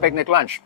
picnic lunch.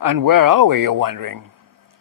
And where are we, you're wondering?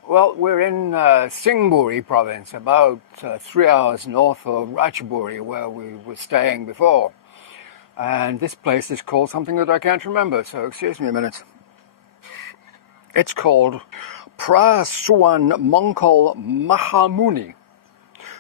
Well, we're in Singburi Province, about 3 hours north of Ratchaburi, where we were staying before. And this place is called something that I can't remember, so excuse me a minute. It's called Phra Suwan Mongkhol Mahamuni,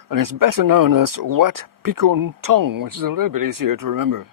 and it's better known as Wat Pikun Tong, which is a little bit easier to remember.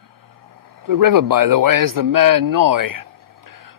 The river, by the way, is the Mae Noi,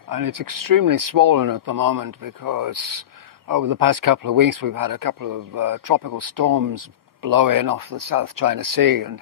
and it's extremely swollen at the moment because over the past couple of weeks we've had a couple of tropical storms blow in off the South China Sea and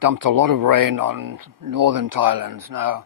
dumped a lot of rain on northern Thailand. Now,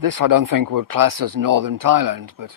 this I don't think would class as northern Thailand, but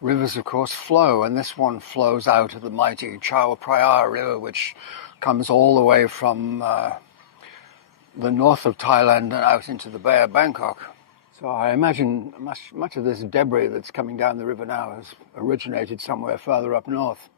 rivers, of course, flow, and this one flows out of the mighty Chao Phraya River, which comes all the way from the north of Thailand and out into the Bay of Bangkok. So I imagine much of this debris that's coming down the river now has originated somewhere further up north.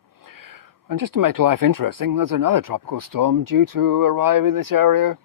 And just to make life interesting, there's another tropical storm due to arrive in this area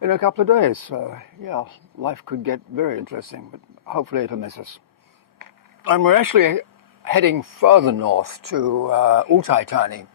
in a couple of days. So yeah, life could get very interesting, but hopefully it'll miss us. And we're actually heading further north to Uthai Thani,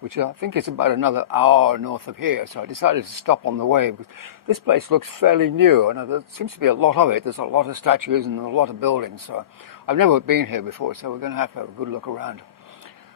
which I think is about another hour north of here. So I decided to stop on the way because this place looks fairly new, and there seems to be a lot of it. There's a lot of statues and a lot of buildings. So I've never been here before, so we're going to have a good look around.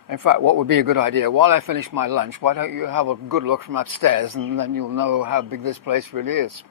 In fact, what would be a good idea, while I finish my lunch, why don't you have a good look from upstairs, and then you'll know how big this place really is.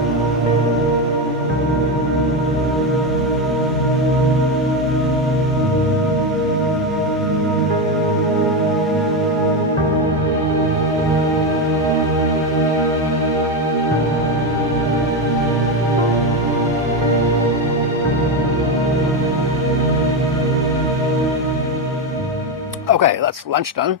Okay, that's lunch done.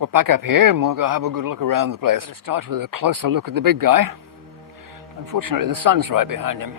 We're back up here and we'll go have a good look around the place. Let's start with a closer look at the big guy. Unfortunately, the sun's right behind him.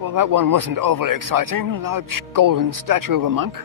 Well, that one wasn't overly exciting. A large golden statue of a monk.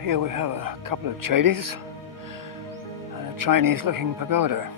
Here we have a couple of chadies and a Chinese-looking pagoda.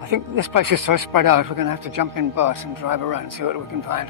I think this place is so spread out, we're going to have to jump in Bert and drive around and see what we can find.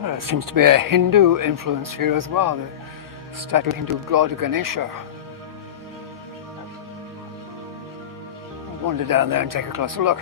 Well, there seems to be a Hindu influence here as well. The statue of Hindu god Ganesha. I'll wander down there and take a closer look.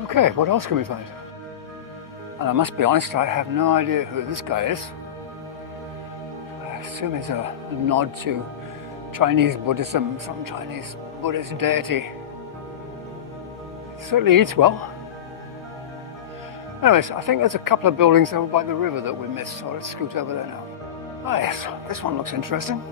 Okay, what else can we find? And I must be honest, I have no idea who this guy is. I assume it's a nod to Chinese Buddhism, some Chinese Buddhist deity. He certainly eats well. Anyways, I think there's a couple of buildings over by the river that we missed, so let's scoot over there now. Ah yes, this one looks interesting.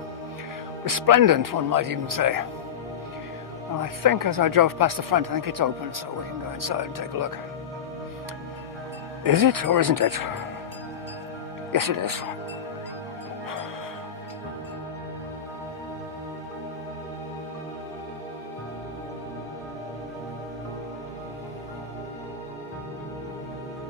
Resplendent, one might even say. And I think as I drove past the front, I think it's open, so we can go inside and take a look. Is it or isn't it? Yes, it is.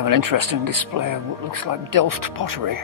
have an interesting display of what looks like Delft pottery.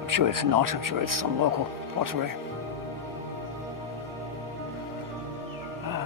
I'm sure it's not. I'm sure it's some local pottery.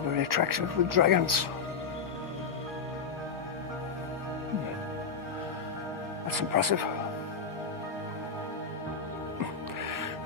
Very attractive with dragons. That's impressive.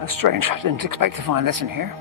That's strange. I didn't expect to find this in here.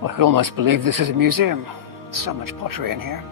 Well, I could almost believe this is a museum. So much pottery in here.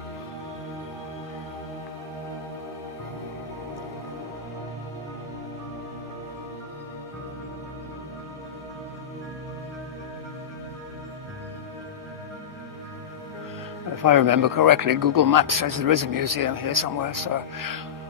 If I remember correctly, Google Maps says there is a museum here somewhere, so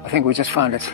I think we just found it.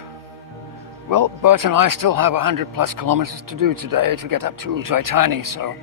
Well, Bert and I still have 100+ kilometers to do today to get up to Utaitani, so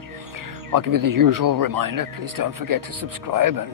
I'll give you the usual reminder. Please don't forget to subscribe and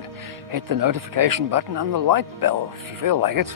hit the notification button and the like bell if you feel like it.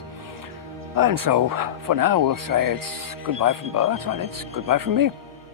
And so, for now, we'll say it's goodbye from Bert and it's goodbye from me.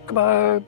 Goodbye.